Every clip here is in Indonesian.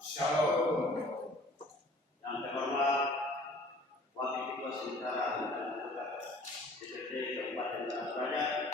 Shalom. Yang terhormat Wakil Ketua Sementara dan juga DPD Kabupaten Tanah Toraja,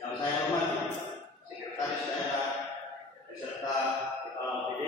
yang saya hormati Sekretaris Daerah beserta Kepala OPD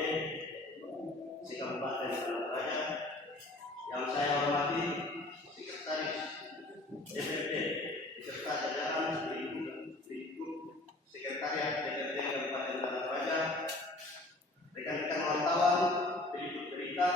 Kabupaten Tanah Toraja, yang saya hormati Sekretaris DPD beserta jajaran Lingkup Sekretariat DPD Kabupaten Tanah Toraja, rekan-rekan wartawan, peliput berita,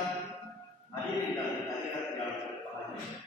hadirin dan hadirat yang berbahagia.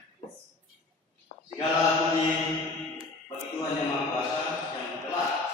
Segala puji bagi Tuhan Yang Maha Kuasa yang telah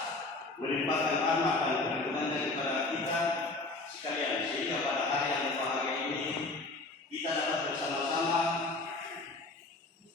melimpahkan rahmat dan perlindungannya kepada kita sekalian, sehingga pada hari yang berbahagia ini kita dapat bersama-sama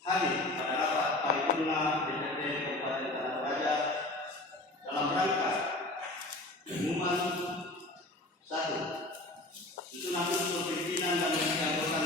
hadir pada rapat paripurna DPD Kabupaten Tanah Toraja dalam rangka pengumuman susunan unsur pimpinan dan anggota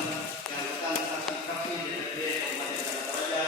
fraksi-fraksi DPD Kabupaten Tanah Toraja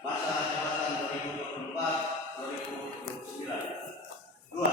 masa jabatan 2024-2029. 2.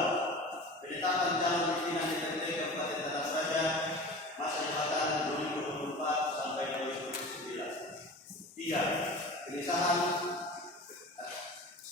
Penetapan calon pimpinan DPD Kabupaten Tanah Toraja masa jabatan 2024 sampai 2029. 3. Pengesahan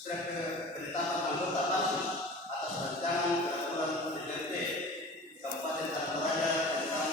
penetapan anggota pansus atas rancangan peraturan DPD Kabupaten Tanah Toraja tentang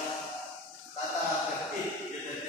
tata tertib DPD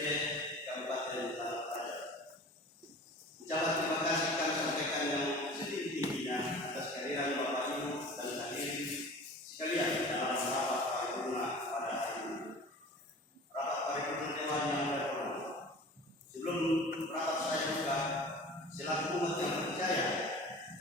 Kabupaten Tanah Toraja. Ucapan terima kasih kami sampaikan yang setinggi-tingginya atas kehadiran Bapak Ibu dan hadirin sekalian dalam rapat paripurna pada hari ini. Rapat paripurna Dewan yang terhormat. Sebelum rapat saya buka, selaku umat yang percaya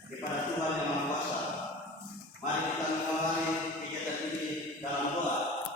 kepada Tuhan Yang Maha Kuasa, mari kita mengawali kegiatan ini dalam doa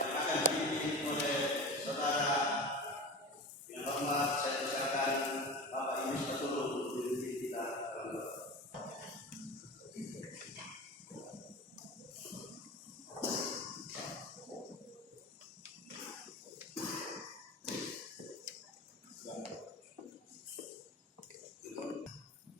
yang akan dipimpin oleh saudara yang hormat. Saya persilakan Bapak Yunus Patulu untuk memimpin kita dalam doa.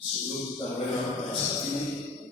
Sebelum kita mulai rapat saat ini,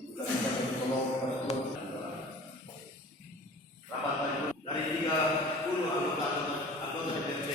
kita minta pertolongan kepada Tuhan. Rapat paripurna dari 30 anggota DPD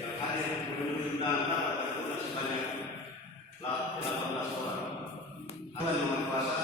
yang hadir mengundang rapat paripurna sebanyak 18 orang. Tuhan Yang Maha Kuasa,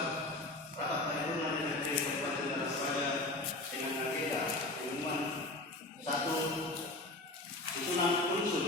rapat paripurna DPD Kabupaten Tanah Toraja dengan agenda pengumuman 1. Susunan unsur.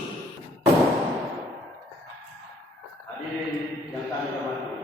Hadirin yang kami hormati,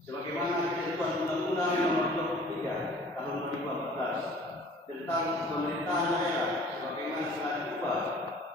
sebagaimana ketentuan Undang-Undang Nomor 23 Tahun 2014 tentang pemerintahan daerah, sebagaimana telah diubah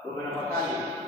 beberapa kali,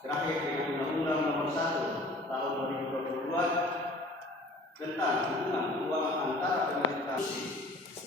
terakhir dengan Undang-Undang Nomor 1 Tahun 2022 tentang hubungan keuangan antara pemerintah,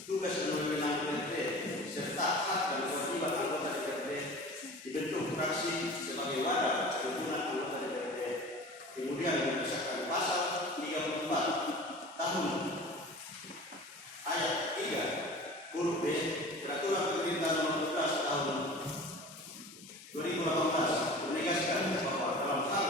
tugas dan wewenang DPD serta hak dan kewajiban anggota DPD, dibentuk fraksi sebagai wadah hubungan anggota DPD, kemudian berdasarkan pasal 34 tahun ayat 3 huruf B Peraturan Pemerintah Nomor 12 tahun 2018 menegaskan bahwa dalam hal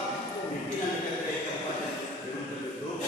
pimpinan DPD Kabupaten belum terbentuk,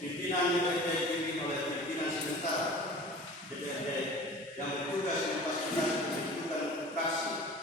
pimpinan DPD dipimpin oleh pimpinan sementara DPD yang bertugas memastikan pembentukan fraksi,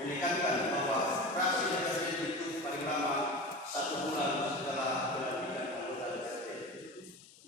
menekankan bahwa fraksi DPD dibentuk paling lama 1 bulan setelah pelantikan anggota DPD.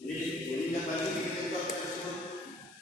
Menindaklanjuti ketentuan tersebut,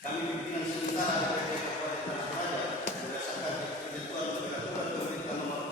kami pimpinan sementara DPD Kabupaten Tanah Toraja berdasarkan ketentuan Peraturan Pemerintah Nomor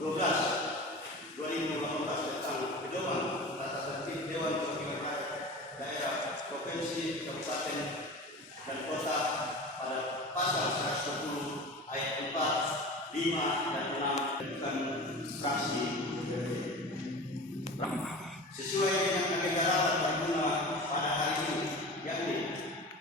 12 2018 tentang pedoman tata tertib Dewan Perwakilan Rakyat Daerah Provinsi, Kabupaten, dan Kota pada pasal 110 ayat 4, 5, dan 6 bukan fraksi DPD. Sesuai dengan agenda rapat paripurna pada hari ini, yakni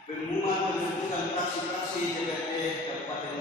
pengumuman pembentukan fraksi-fraksi DPD Kabupaten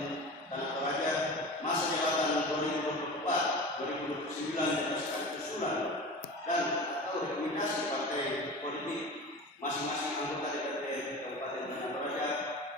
Tanah Toraja masa jabatan 2024-2029 berdasarkan usulan dan atau rekomendasi partai politik masing-masing anggota DPD Kabupaten Tanah Toraja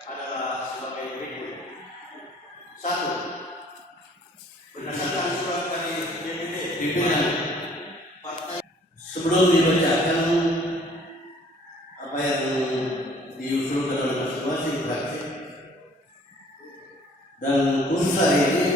adalah sebagai berikut. 1. Berdasarkan surat dari DPD pimpinan partai. Sebelum dibacakan apa yang diusulkan oleh masing-masing fraksi, Dan khusus hari ini,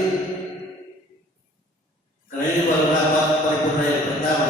karena ini baru rapat paripurna yang pertama,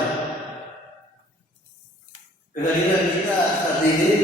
kehadiran kita saat ini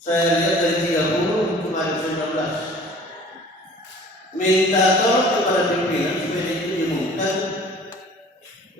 saya lihat dari 30 cuma ada 19. Minta tolong kepada pimpinan supaya itu diumumkan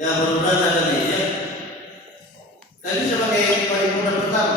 yang berulang ada dia. Tadi sebagai paripurna pertama,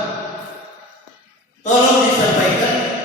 tolong disampaikan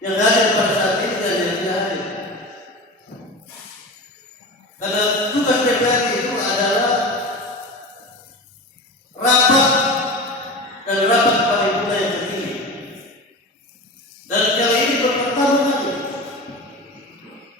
yang hadir pada saat ini dan yang tidak hadir. Karena tugas DPR itu adalah rapat dan rapat paripurna yang tertinggi. Dan kali ini pertama kali.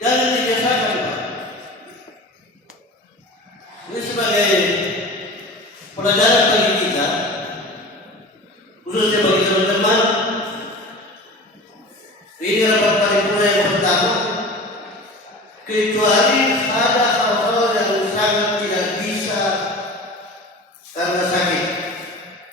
Jangan dibiasakan, Pak. Ini sebagai pelajaran bagi kita, khususnya bagi teman-teman. Ini rapat paripurna yang pertama, kecuali ada hal-hal yang sangat tidak bisa karena sakit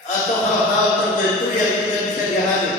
atau hal-hal tertentu yang tidak bisa dihadir.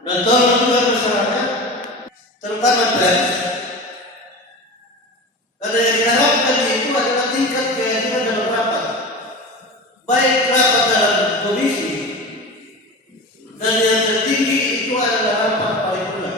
Dan tolong juga masyarakat, terutama pers, karena yang diharapkan itu adalah tingkat kehadiran dalam rapat, baik rapat dalam komisi dan yang tertinggi itu adalah rapat paripurna.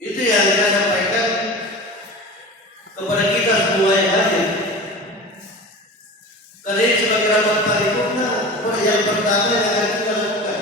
Itu yang saya sampaikan kepada kita semua yang hadir. Karena ini sebagai rapat paripurna yang pertama yang akan kita lakukan.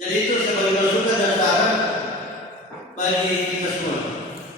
Jadi itu sebagai masukan dan saran bagi kita semua.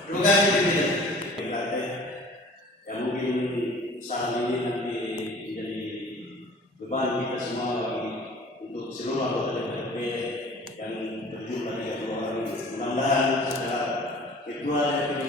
Terima kasih pimpinan. Yang mungkin saat ini nanti menjadi beban kita semua bagi untuk seluruh anggota DPRD yang berjumlah 30 orang ini. Mudah-mudahan secara kedua DPRD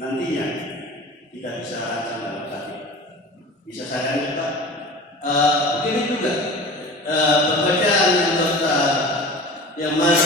nantinya kita bisa rancang dalam satu. Bisa saya minta Begini juga pembacaan yang yang mana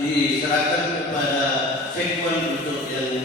diserahkan kepada sekuen untuk yang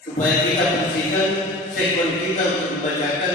supaya kita fungsikan sekuen kita untuk membacakan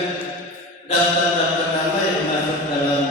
daftar-daftar nama yang masuk dalam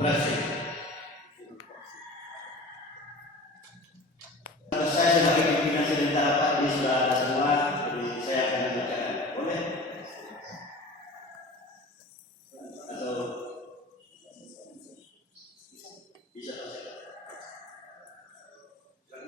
praksi. saya sebagai pimpinan sebentar rapat ini sudah ada semua, jadi saya akan membacakan. Boleh? Atau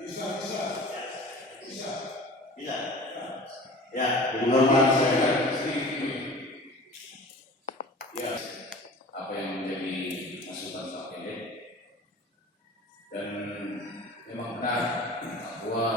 bisa selesai? Bisa. Ya, jadi normal saya. Ya, apa yang menjadi masukan Pak Kede, dan memang benar bahwa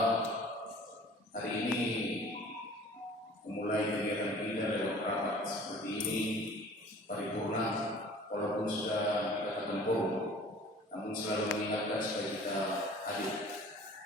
hari ini memulai kegiatan kita lewat rapat seperti ini paripurna, walaupun sudah dikatakan forum, namun selalu mengingatkan supaya kita hadir,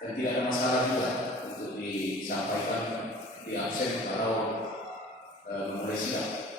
dan tidak ada masalah juga untuk disampaikan di absen kalau memulai sidang.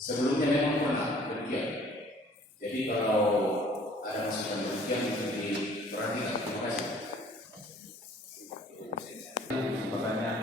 Sebelumnya memang pernah demikian. Jadi kalau ada masukan demikian bisa diperhatikan. Terima kasih. Pertanyaan,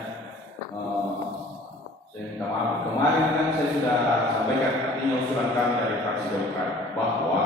saya minta maaf. Kemarin kan saya sudah sampaikan artinya usulan kami dari fraksi Demokrat bahwa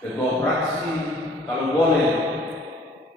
ketua fraksi kalau boleh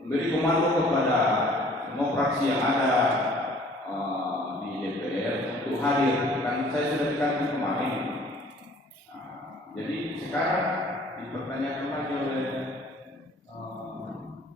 memberi komando kepada semua fraksi yang ada di DPR untuk hadir. Kan saya sudah tekankan kemarin. Jadi sekarang dipertanyakan lagi oleh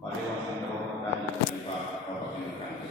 Pak Dewan Terhormat tadi dari Pak Bapak Indokan.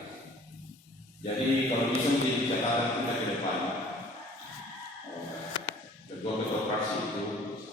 Jadi kalau bisa menjadi catatan kita ke depan, ketua-ketua fraksi itu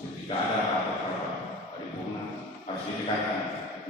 ketika ada rapat-rapat paripurna harus ditekankan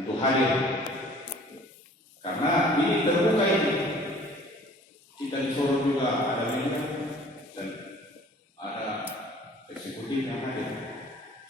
untuk hadir, karena ini terbuka ini. Kita disuruh juga ada media dan ada eksekutif yang hadir.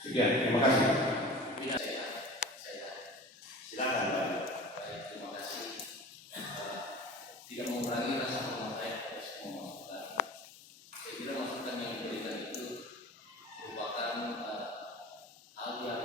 Sekian, terima kasih. Silakan. Baik, terima kasih. Tidak mengurangi rasa hormat saya kepada semua masukan. Saya kira masukan yang diberikan itu merupakan hal yang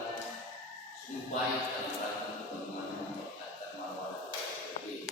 sungguh baik dalam rangka untuk bagaimana memperlihatkan marwah DPRD.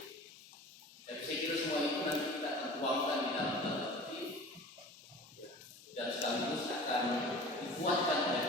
Tapi saya kira semua itu nanti kita akan tuangkan di dalam tanda tertib dan sekaligus akan dikuatkan oleh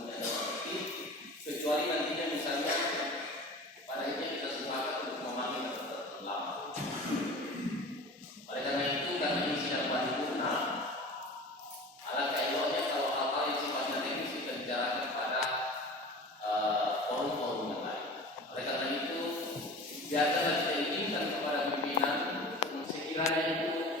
sekiranya itu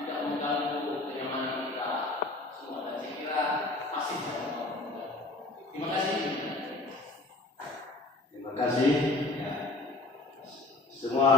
tidak mengganggu kenyamanan kita semua, dan saya kira masih tidak mengganggu. Terima kasih. Terima kasih. Ya. Semua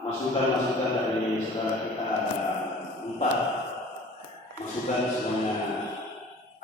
masukan-masukan dari saudara kita ada 4 masukan, semuanya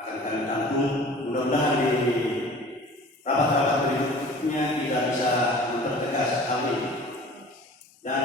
akan kami tampung. Mudah-mudahan di rapat-rapat berikutnya kita bisa mempertegas hal ini. Dan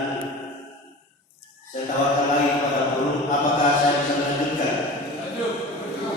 saya tawarkan lagi kepada guru, apakah saya bisa melanjutkan?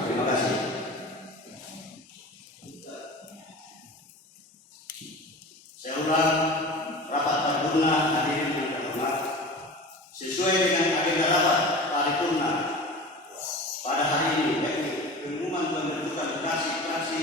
Terima kasih. Saya ulang, rapat paripurna hadirin yang terhormat, sesuai dengan agenda rapat paripurna pada hari ini, yakni pengumuman pembentukan fraksi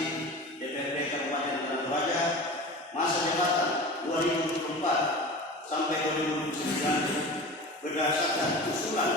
DPRD Kabupaten Tanah Toraja masa jabatan 2024 sampai 2029 berdasarkan usulan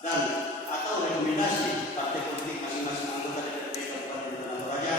dan atau rekomendasi partai politik masing-masing anggota DPRD Kabupaten Tanah Toraja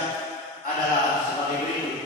adalah sebagai berikut.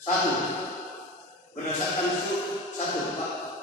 1. Berdasarkan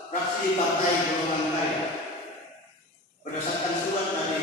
fraksi partai golongan karya, berdasarkan surat dari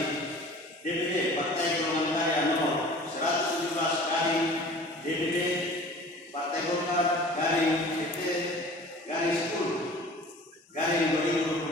DPD Partai Golongan Karya nomor 117 garing DPD Partai Golkar garing PT garing 10 garing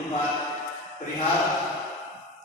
2024 perihal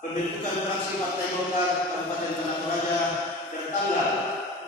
pembentukan fraksi Partai Golkar Kabupaten Tanah Toraja tertanggal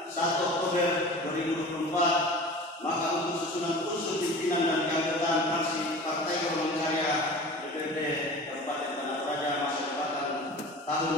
1 Oktober 2024, maka untuk susunan unsur pimpinan dan keanggotaan fraksi Partai Golongan Karya DPRD Kabupaten Tanah Toraja masa jabatan tahun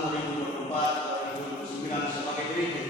2024-2029 sebagai berikut.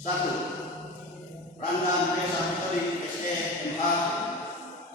1. Randa Andresa Fitri SE.MA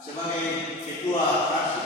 sebagai ketua fraksi.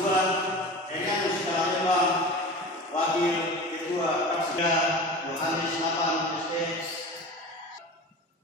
2. Erianus Kalembang wakil ketua fraksi. Yohanes Lapan SE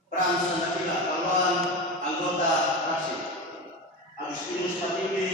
Pram Sandakila Kalauan anggota fraksi. Agustinus Patimbi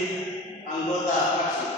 anggota fraksi.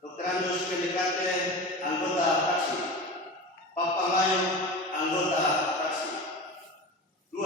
Dr. Andus Kedekate anggota fraksi. Papa Mayu anggota fraksi. 2.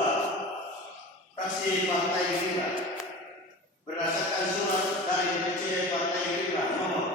Fraksi Partai Gerindra berdasarkan surat dari DPC Partai Gerindra nomor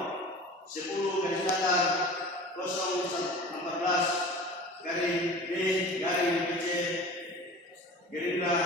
10 garis datar 014 garing D garing DPC Gerindra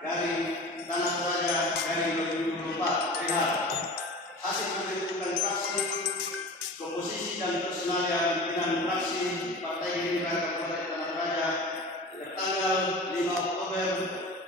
garing Tanah Toraja garing 2024 perihal hasil pembentukan fraksi, komposisi dan personalia pimpinan fraksi Partai Gerindra Kabupaten Tanah Toraja tertanggal 5 Oktober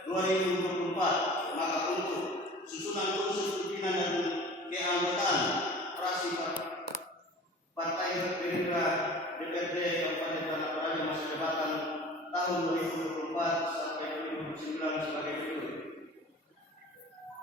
2024, maka untuk susunan unsur pimpinan dan keanggotaan fraksi Partai Gerindra DPRD Kabupaten Tanah Toraja masa jabatan tahun 2024 sampai 2029 sebagai berikut.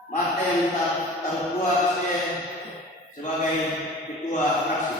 Martin Tarukua SE sebagai ketua fraksi.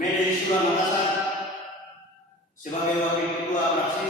Medi Sula Makassar sebagai wakil ketua fraksi.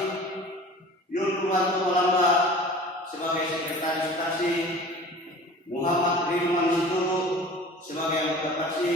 Yul Purwanto Malamba sebagai sekretaris fraksi. Muhammad Ridwan Suturu sebagai anggota fraksi.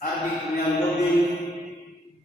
Ardi Kurnian Bobing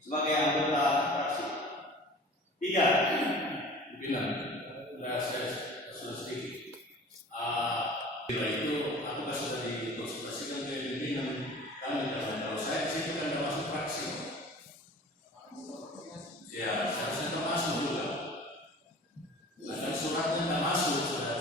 sebagai anggota fraksi. 3. Pimpinan, saya sudah sedikit. Bila itu, apakah sudah dikonsultasikan dengan pimpinan kami? Kalau saya di situ kan termasuk fraksi. Ya, seharusnya termasuk juga. Bahkan suratnya tidak masuk sudah.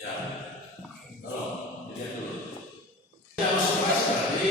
Ya, tolong dilihat dulu. Tidak masuk fraksi berarti.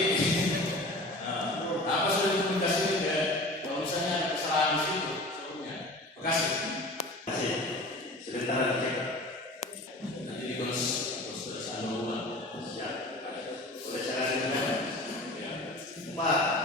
Apa sudah dikomunikasikan ke? Kalau misalnya ada kesalahan di situ, sebelumnya. Terima kasih. Sebentar cek. Nanti dikonsultasi rumah. Siap. Boleh saya lanjutkan? Ya. 4.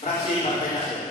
Fraksi Partai Nasdem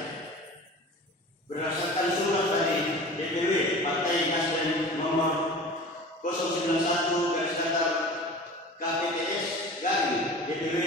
berdasarkan surat dari DPW Partai Nasdem nomor 091 garis datar KPTS garing DPW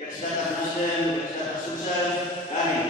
garis datar Nasdem garis datar Sumsel garing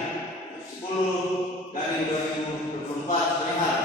10 garing 2024 perihal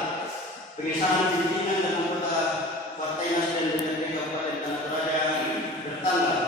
pengesahan pimpinan dan anggota Partai Nasdem DPRD Kabupaten Tanah Toraja tertanggal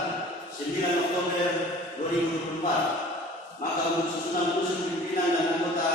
1 9 Oktober 2024. Maka untuk susunan khusus pimpinan dan anggota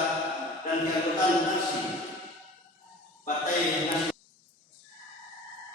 dan keanggotaan fraksi Partai Nasdem.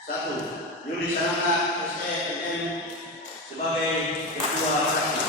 1. Yuli Sarana SEMM sebagai ketua fraksi.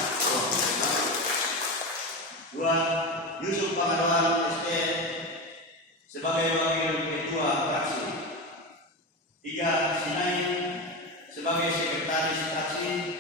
2. Yusuf Pangadawan SE sebagai wakil ketua fraksi. 3. Sinai sebagai sekretaris fraksi.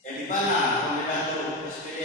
Elipana Romedanto SPD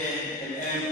MM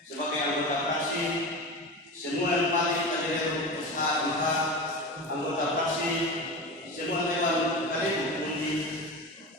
sebagai anggota fraksi. Samuel Pati Tadero SHMH anggota fraksi. Samuel Ewan Karibu Mundi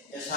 SH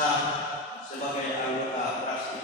sebagai anggota fraksi.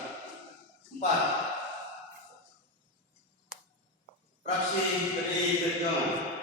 4. Fraksi PDI Perjuangan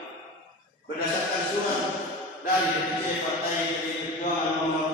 berdasarkan surat dari DPC Partai PDI Perjuangan nomor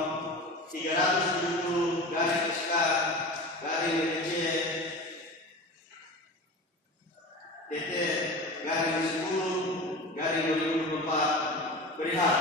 370 garis SK garing DPC TT garing 10 garing 2024 perihal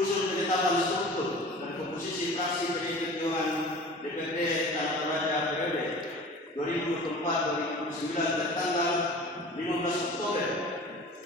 usul penetapan struktur dan komposisi fraksi PDI Perjuangan DPRD Tanah Toraja periode 2024-2029 tertanggal 15 Oktober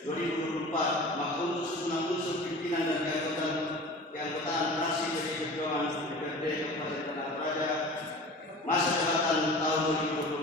2024. Maka untuk susunan unsur pimpinan dan keanggotaan fraksi PDI Perjuangan DPRD Kabupaten Tanah Toraja masa jabatan tahun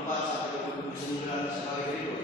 2024 sampai 2029 sebagai berikut.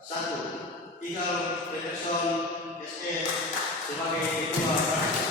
1. Tinggal Peterson SE sebagai ketua fraksi.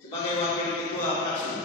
Sebagai wakil ketua fraksi.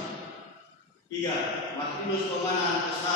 3. Martinus Pemana SH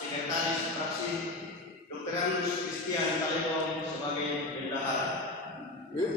sekretaris fraksi. Dr. Andus Christian Talebo sebagai bendahara. 5.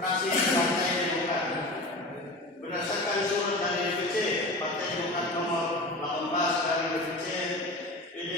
Fraksi Partai Demokrat berdasarkan surat dari DPC Partai Demokrat nomor 18 garing DPC PD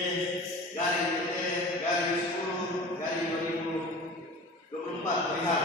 garing PT garing 10 garing 2024 perihal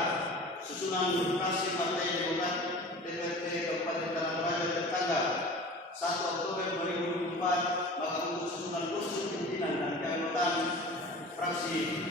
susunan fraksi Partai Demokrat DPRD Kabupaten Tanah Toraja tertanggal 1 Oktober 2024. Maka untuk susunan khusus pimpinan dan keanggotaan fraksi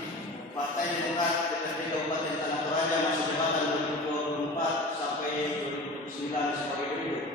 Partai Demokrat DPRD Kabupaten Tanah Toraja masa jabatan 2024 sampai 2029 sebagai berikut.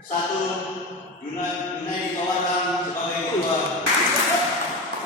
1. Junaidi Kawaran sebagai ketua.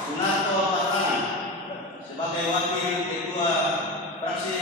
Sunarto Patangan sebagai wakil ketua fraksi.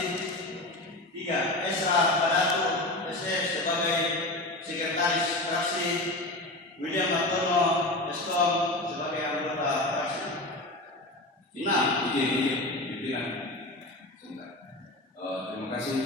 3. Esra Padato SE sebagai sekretaris fraksi. William Martono Eskom sebagai anggota fraksi. 6. Pimpinan. Sebentar. Terima kasih.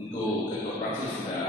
Untuk ketua fraksi sudah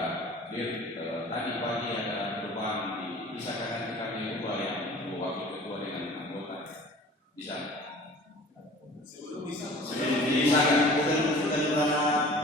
clear. Tadi pagi ada perubahan bisa karena kami ubah yang wakil ketua dengan anggota bisa. Sebelum bisa kan bukan karena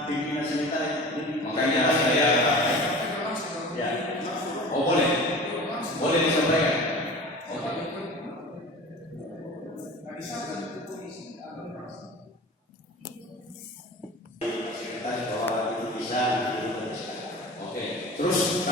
pimpinan sementara. makanya saya Ya. oh boleh disampaikan. Oke. Sekretaris Kawaran itu bisa Oke. Terus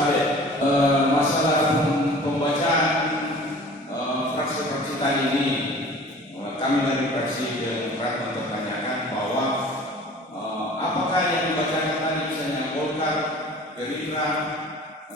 masalah pembacaan fraksi-fraksi tadi ini kami dari fraksi Demokrat mempertanyakan bahwa apakah yang dibacakan tadi misalnya Golkar, Gerindra,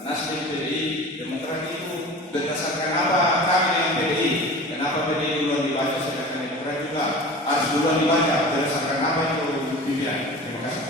Nasdem, PDI, Demokrat itu berdasarkan apa kami dengan PDI? Kenapa PDI duluan dibaca sedangkan Demokrat juga harus duluan dibaca? Berdasarkan apa itu pimpinan? Terima kasih.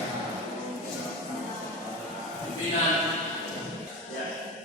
Pimpinan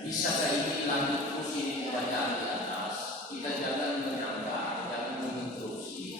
bisa ini lanjut terus ini bacaan di atas. Kita jangan menyangka, jangan menginterupsi.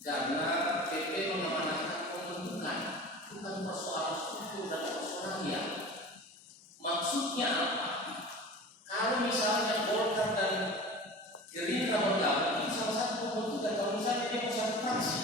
Karena PP mengamanahkan pembentukan, bukan persoalan struktur dan personalia. Maksudnya apa? Kalau misalnya Golkar dan Gerindra bergabung, ini salah satu pembentukan. Kalau misalnya dia satu fraksi,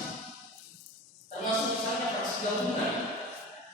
termasuk misalnya fraksi gabungan,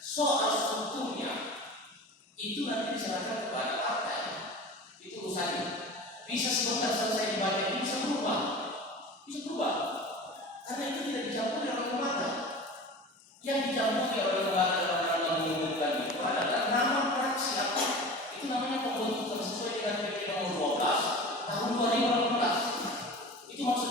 soal strukturnya itu nanti diserahkan kepada partai. Itu urusannya. Bisa sebentar selesai dibaca ini bisa berubah. Karena itu tidak dicampuri oleh lembaga. Yang dicampuri oleh lembaga mengumumkan itu adalah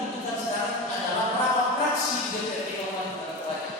butuhkan sekarang adalah rapat fraksi di DPRD Kabupaten Tanah Toraja.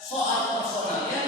Soal personalnya,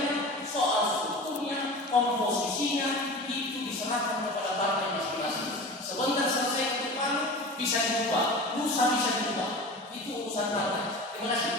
soal strukturnya, komposisinya itu diserahkan kepada partai masing-masing. Sebentar selesai ke depan bisa diubah, lusa bisa diubah. Itu urusan partai. Terima kasih.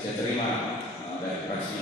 Saya terima dari fraksi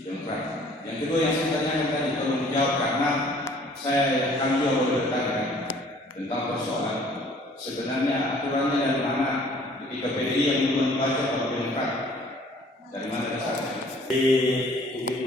Demokrat. Yang kedua yang saya tanyakan tadi tolong dijawab karena saya kali juga boleh bertanya tentang persoalan sebenarnya aturannya dari mana ketika PDI yang duluan baca kalau Demokrat dari mana dasarnya? Jadi mungkin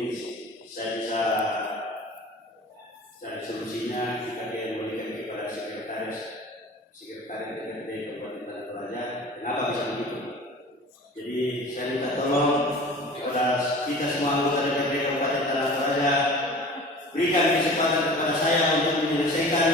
saya bisa cari solusinya jika dia memberikan kepada sekretaris DPRD Kabupaten Tanah Toraja. Kenapa bisa begitu? Jadi saya minta tolong kepada kita semua anggota DPRD Kabupaten Tanah Toraja, berikan kesempatan kepada saya untuk menyelesaikan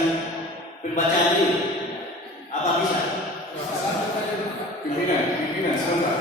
pembacaan ini. Apa bisa? Pimpinan sebentar.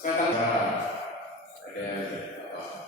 Saya tahu ada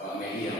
Pak Medi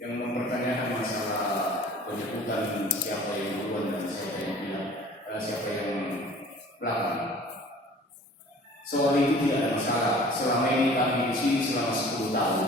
yang mempertanyakan masalah penyebutan siapa yang duluan dan siapa yang bilang siapa yang belakang. Soal ini tidak ada masalah. Selama ini kami di sini selama 10 tahun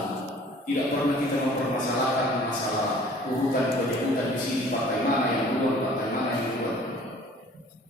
tidak pernah kita mempermasalahkan masalah urutan penyebutan di sini partai mana yang duluan, partai mana yang duluan.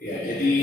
Ya, jadi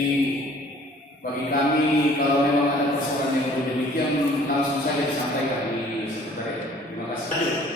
bagi kami kalau memang ada persoalan yang demikian langsung saja disampaikan di sekretariat. Terima kasih.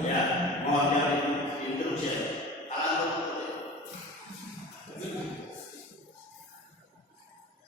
Ya, mohon jangan interupsi.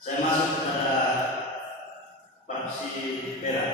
Saya masuk kepada fraksi Pera,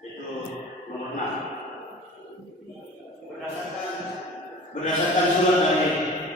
itu nomor 6. Berdasarkan surat dari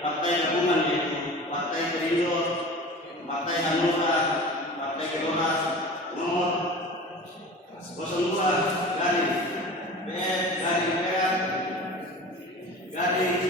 partai gabungan yaitu Partai Perindo, Partai Hanura, Partai Gelora nomor 02 garing BF garing Pera garing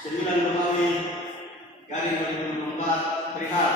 9 Romawi garing 2024 perihal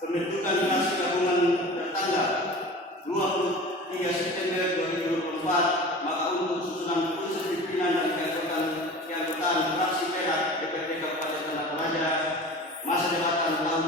pembentukan fraksi gabungan tertanggal 23 September 2024, maka untuk susunan khusus pimpinan dan keanggotaan fraksi Pera DPRD Kabupaten Tanah Toraja masa jabatan tahun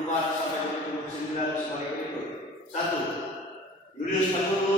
2024 sampai 2029 sebagai berikut. 1. Julius Kapulu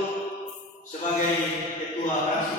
sebagai ketua fraksi.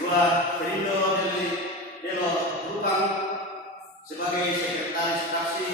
2. Perindo Delo Rukang sebagai sekretaris fraksi.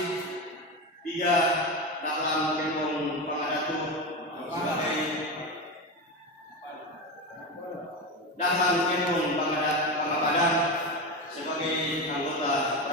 3. Dahlan Kempong Pangadatu sebagai Dahlan Kempong Pangabadan sebagai anggota